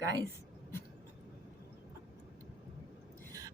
Guys,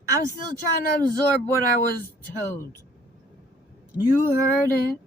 I'm still trying to absorb what I was told. You heard it.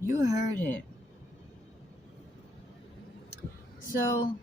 You heard it. So,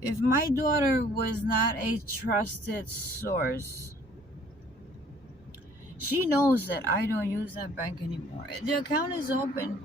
if my daughter was not a trusted source, she knows that I don't use that bank anymore. The account is open,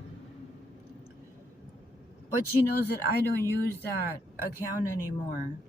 but she knows that I don't use that account anymore.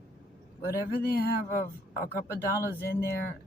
Whatever they have of a couple dollars in there,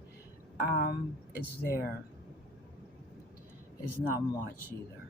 it's there. It's not much either.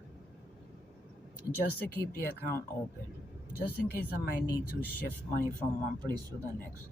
Just to keep the account open. Just in case I might need to shift money from one place to the next,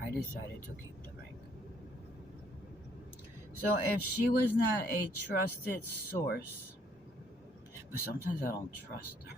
I decided to keep the bank. So if she was not a trusted source, but sometimes I don't trust her.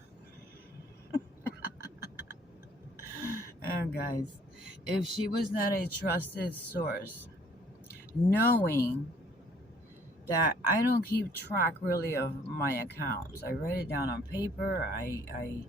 Guys, if she was not a trusted source, knowing that I don't keep track really of my accounts. I write it down on paper. I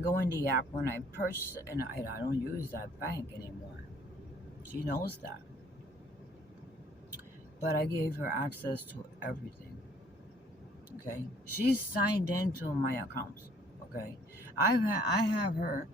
go in the app when I purchase, and I don't use that bank anymore. She knows that. But I gave her access to everything. Okay, she's signed into my accounts. Okay, I have her,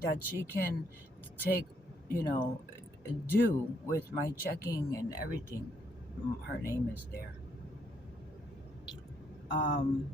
that she can take, you know, do with my checking and everything. Her name is there. Um,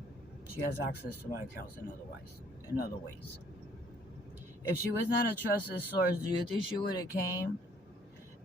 she has access to my accounts in other ways. If she was not a trusted source, do you think she would have came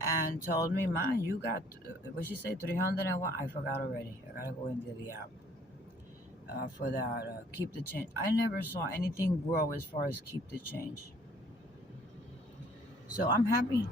and told me, "Ma, you got what she say, 300 and what?" I forgot already. I gotta go into the app for that. Keep the change. I never saw anything grow as far as keep the change. So I'm happy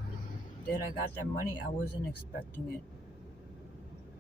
that I got that money. I wasn't expecting it.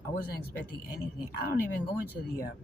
I wasn't expecting anything. I don't even go into the app.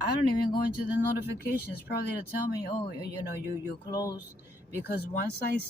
I don't even go into the notifications. Probably to tell me, oh, you closed, because once I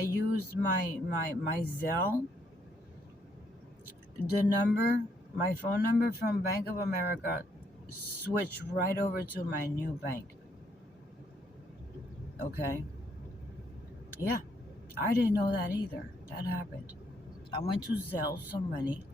used my Zelle, the number, my phone number from Bank of America switched right over to my new bank. Okay. Yeah, I didn't know that either. That happened. I went to Zelle some money,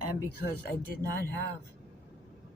and because I did not have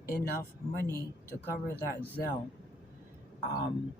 enough money to cover that Zelle, um,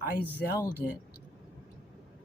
I Zelled it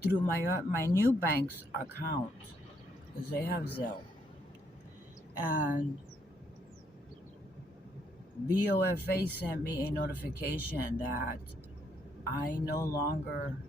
through my new bank's account, because they have Zelle, and BOFA sent me a notification that I no longer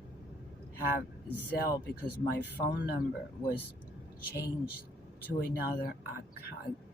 have Zelle because my phone number was changed to another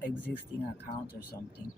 existing account or something.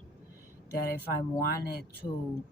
That if I wanted to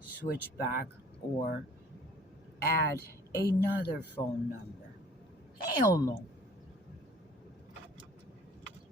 switch back or add another phone number, hell no.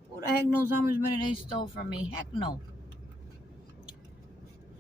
Who the heck knows how much money they stole from me? Heck no.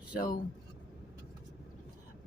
So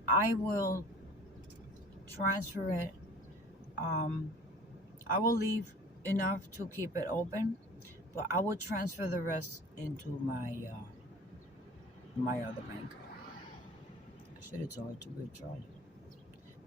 I will transfer it. Um, I will leave enough to keep it open, but I will transfer the rest into my other bank. I should have told her to withdraw it,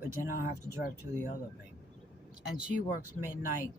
but then I'll have to drive to the other bank. And she works midnight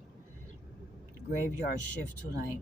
graveyard shift tonight,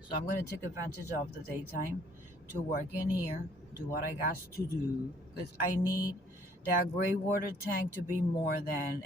so I'm gonna take advantage of the daytime to work in here, do what I got to do, because I need that gray water tank to be more than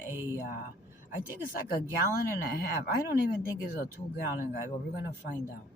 I think it's like a gallon and a half. I don't even think it's a 2 gallon, guy, but we're gonna find out.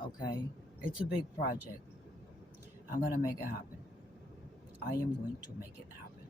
Okay, it's a big project. I'm gonna make it happen. I am going to make it happen.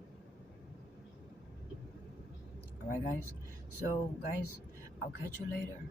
All right, guys. So, guys, I'll catch you later.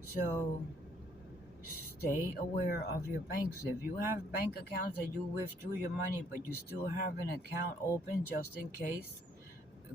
So, stay aware of your banks. If you have bank accounts that you withdrew your money, but you still have an account open just in case,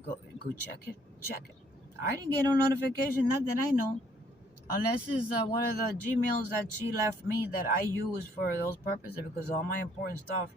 go check it. Check it. I didn't get no notification, not that I know. Unless it's one of the Gmails that she left me that I use for those purposes, because all my important stuff,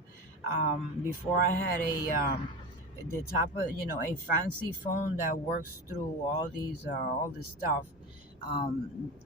before I had the top of, a fancy phone that works through all this stuff,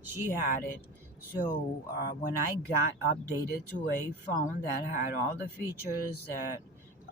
she had it. So when I got updated to a phone that had all the features that,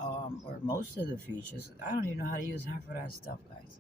or most of the features, I don't even know how to use half of that stuff, guys.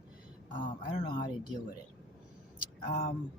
I don't know how to deal with it. Um,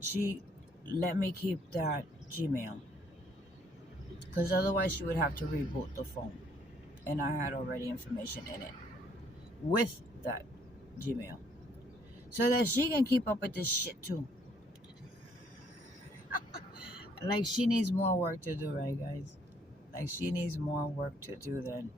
she let me keep that Gmail because otherwise she would have to reboot the phone, and I had already information in it with that Gmail, so that she can keep up with this shit too. Like she needs more work to do, right, guys? Like she needs more work to do than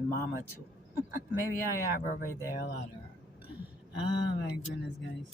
Mama too. Maybe I aggravate the hell out of her. Oh my goodness, guys.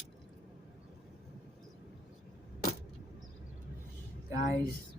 Guys,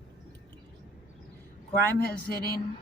crime has hitting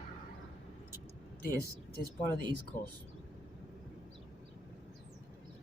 this part of the East Coast.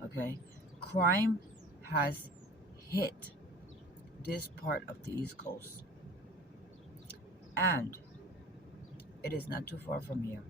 Okay, crime has hit this part of the East Coast, and it is not too far from here.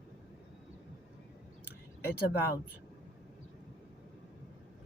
It's about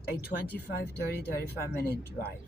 a 25, 30, 35 minute drive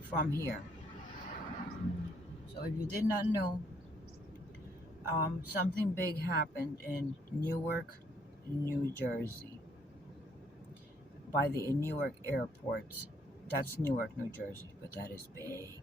from here. So if you did not know, something big happened in Newark, New Jersey, by the Newark airport. That's Newark, New Jersey, but that is big.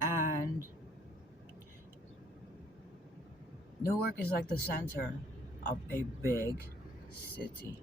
And Newark is like the center of a big city.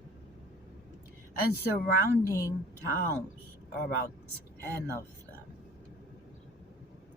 And surrounding towns are about 10 of them.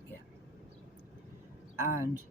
Yeah. And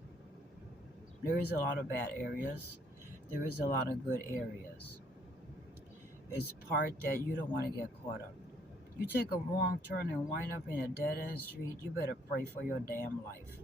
there is a lot of bad areas. There is a lot of good areas. It's part that you don't want to get caught up. You take a wrong turn and wind up in a dead end street, you better pray for your damn life.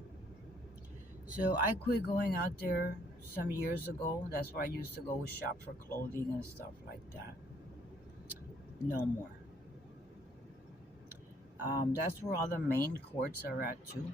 So I quit going out there some years ago. That's where I used to go shop for clothing and stuff like that. No more. That's where all the main courts are at too.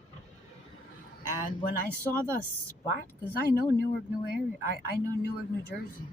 And when I saw the spot, because I know Newark, New area, I know Newark, New Jersey.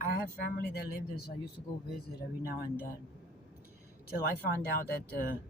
I have family that lived there, so I used to go visit every now and then. Till I found out that the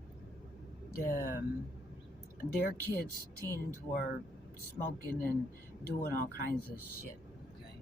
their kids, teens, were smoking and doing all kinds of shit. Okay,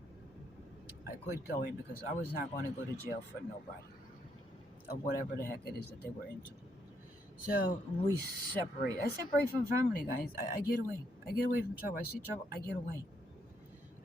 I quit going because I was not going to go to jail for nobody of whatever the heck it is that they were into. So we separate. I separate from family, guys. I get away. I get away from trouble. I see trouble. I get away.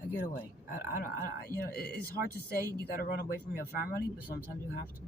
I get away. I don't. It's hard to say you got to run away from your family, but sometimes you have to.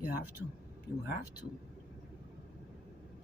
You have to. You have to.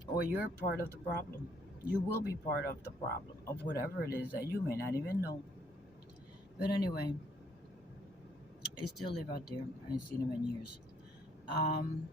Or you're part of the problem. You will be part of the problem of whatever it is that you may not even know. But anyway, they still live out there. I ain't seen them in years. Um,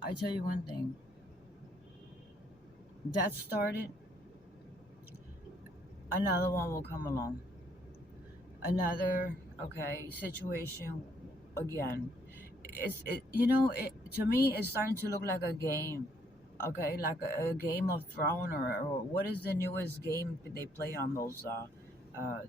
I tell you one thing. That started, another one will come along. Another situation again. To me it's starting to look like a game. Okay, like a Game of Thrones, or what is the newest game they play on those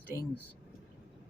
things?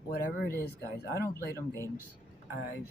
Whatever it is, guys. I don't play them games. I've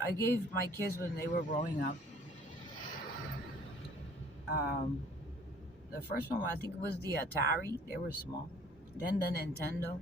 I gave my kids when they were growing up. Um, the first one, I think it was the Atari. They were small. Then the Nintendo,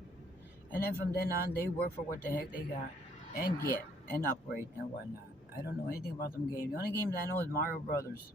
and then from then on, they work for what the heck they got and get and upgrade and whatnot. I don't know anything about them games. The only games I know is Mario Brothers.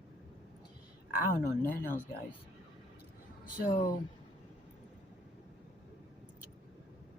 I don't know nothing else, guys. So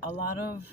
a lot of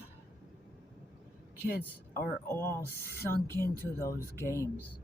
kids are all sunk into those games,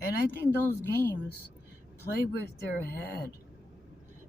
and I think those games play with their head.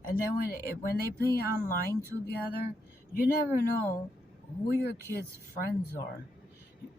And then when they play online together, you never know who your kids' friends are.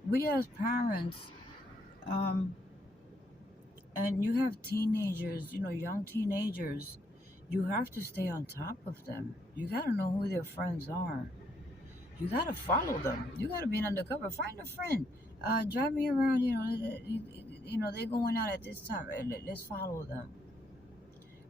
We as parents, um, and you have teenagers, young teenagers, you have to stay on top of them. You got to know who their friends are. You got to follow them. You got to be undercover. Find a friend. Drive me around. They're going out at this time. Let's follow them.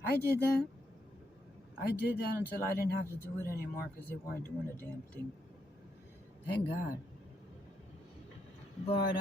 I did that. I did that until I didn't have to do it anymore because they weren't doing a damn thing. Thank God. But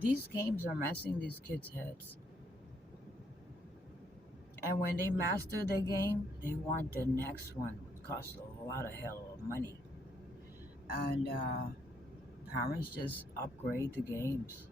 these games are messing these kids' heads. And when they master the game, they want the next one, which costs a lot of hell of money. And parents just upgrade the games.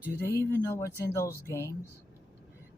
Do they even know what's in those games?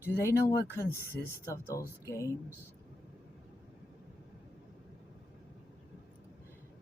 Do they know what consists of those games?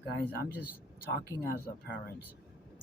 Guys, I'm just talking as a parent.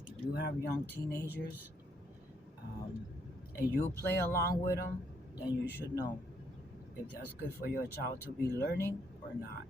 If you have young teenagers um, and you play along with them, then you should know if that's good for your child to be learning or not.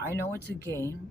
I know it's a game.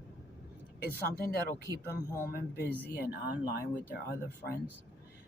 It's something that'll keep them home and busy and online with their other friends.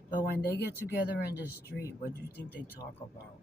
But when they get together in the street, what do you think they talk about?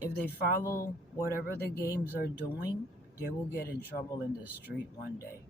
If they follow whatever the games are doing, they will get in trouble in the street one day.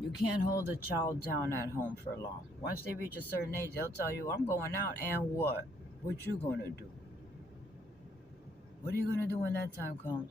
You can't hold a child down at home for long. Once they reach a certain age, they'll tell you, I'm going out, and what? What you gonna do? What are you gonna do when that time comes?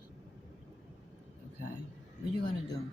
Okay? What are you gonna do?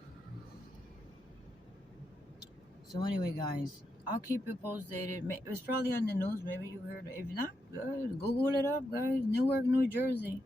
So anyway, guys, I'll keep it posted. It's probably on the news. Maybe you heard it. If not, Google it up, guys. Newark, New Jersey.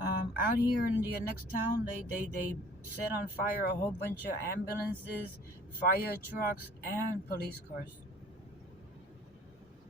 Out here in the next town, they set on fire a whole bunch of ambulances, fire trucks, and police cars.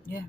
Yeah,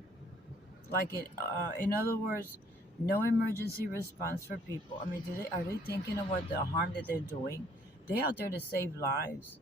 like it. In other words, no emergency response for people. I mean, are they thinking of what the harm that they're doing? They out there to save lives.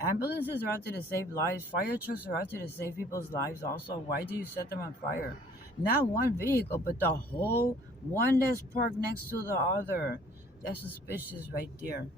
Ambulances are out there to save lives. Fire trucks are out there to save people's lives also. Why do you set them on fire? Not one vehicle, but the whole one that's parked next to the other. That's suspicious right there.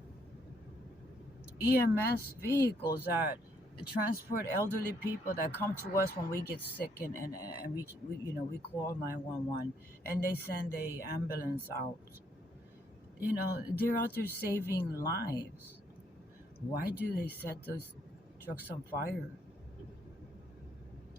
EMS vehicles that transport elderly people that come to us when we get sick and we call 911 and they send a ambulance out. They're out there saving lives. Why do they set those trucks on fire?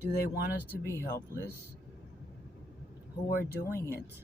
Do they want us to be helpless? Who are doing it?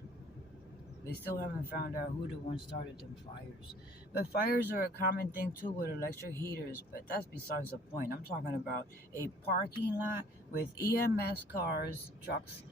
They still haven't found out who the one started them fires. But fires are a common thing too with electric heaters, but that's besides the point. I'm talking about a parking lot with EMS cars, trucks,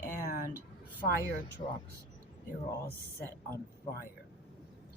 and fire trucks. They were all set on fire.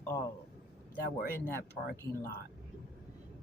All that were in that parking lot.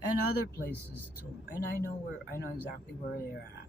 And other places too. And I know exactly where they're at.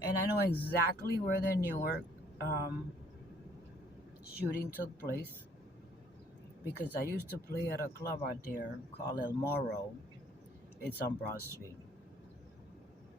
And I know exactly where the Newark um, shooting took place because I used to play at a club out there called El Moro. It's on Broad Street.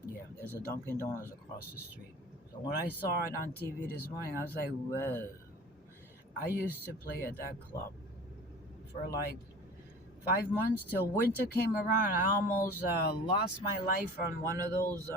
Yeah, there's a Dunkin' Donuts across the street. So when I saw it on TV this morning, I was like, whoa. I used to play at that club for like 5 months till winter came around. I almost lost my life on one of those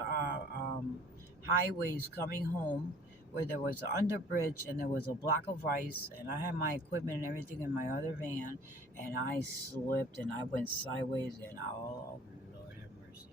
highways coming home where there was an underbridge and there was a block of ice and I had my equipment and everything in my other van and I slipped and I went sideways and oh Lord have mercy.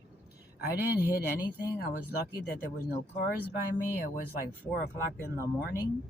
I didn't hit anything. I was lucky that there was no cars by me. It was like 4 o'clock in the morning,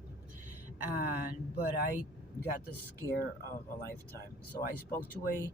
and but I got the scare of a lifetime. So I spoke to a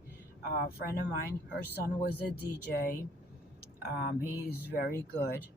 friend of mine. Her son was a DJ. He's very good,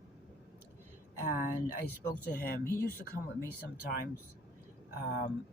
and I spoke to him. He used to come with me sometimes,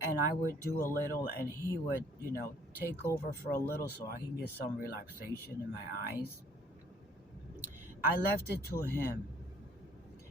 and I would do a little, and he would, take over for a little so I can get some relaxation in my eyes. I left it to him.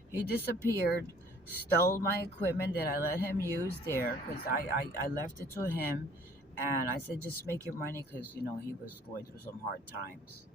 He disappeared, stole my equipment that I let him use there because I left it to him. And I said, just make your money because, he was going through some hard times.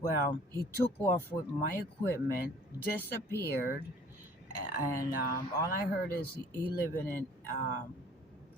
Well, he took off with my equipment, disappeared. And all I heard is he living in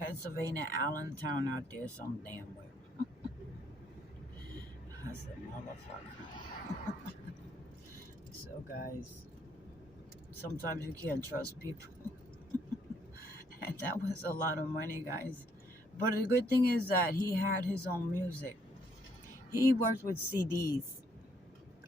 Pennsylvania, Allentown out there some damn way. I said, motherfucker. So, guys, sometimes you can't trust people. And that was a lot of money, guys. But the good thing is that he had his own music. He worked with CDs.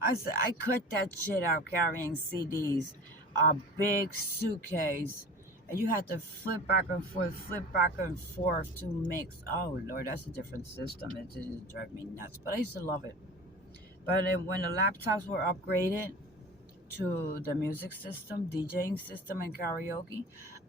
I said, I cut that shit out carrying CDs. A big suitcase. And you had to flip back and forth to mix. Oh, Lord, that's a different system. It just drive me nuts. But I used to love it. But when the laptops were upgraded to the music system, DJing system, and karaoke,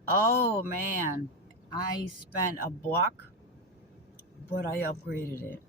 oh man, I spent a buck, but I upgraded it.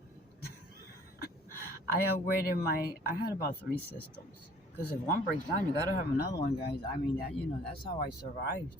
I had about 3 systems. Because if one breaks down, you gotta have another one, guys. I mean, that's how I survived.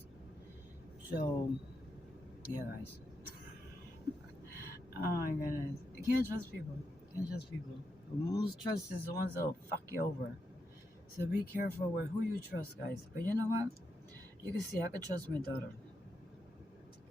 So, yeah, guys. Oh my goodness. You can't trust people. You can't trust people. The most trust is the ones that'll fuck you over. So be careful with who you trust, guys. But you know what? You can see I could trust my daughter.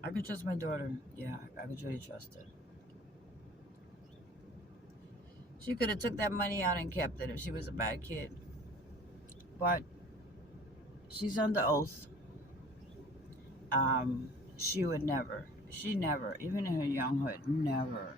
I could trust my daughter. Yeah, I could really trust her. She could have took that money out and kept it if she was a bad kid. But she's under oath. She would never. She never, even in her younghood, never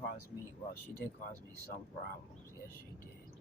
caused me. Well, she did cause me some problems. Yes, she did.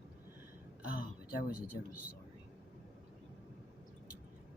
Oh, but that was a different story.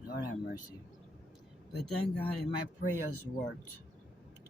Lord have mercy. But thank God, and my prayers worked,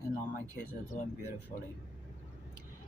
and all my kids are doing beautifully.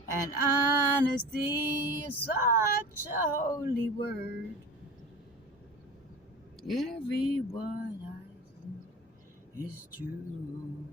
And honesty is such a holy word. Every word I say is true.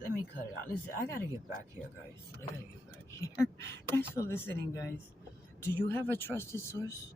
Let me cut it out. Listen, I gotta get back here, guys. I gotta get back here. Thanks for listening, guys. Do you have a trusted source?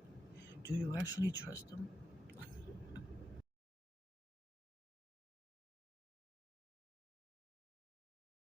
Do you actually trust them?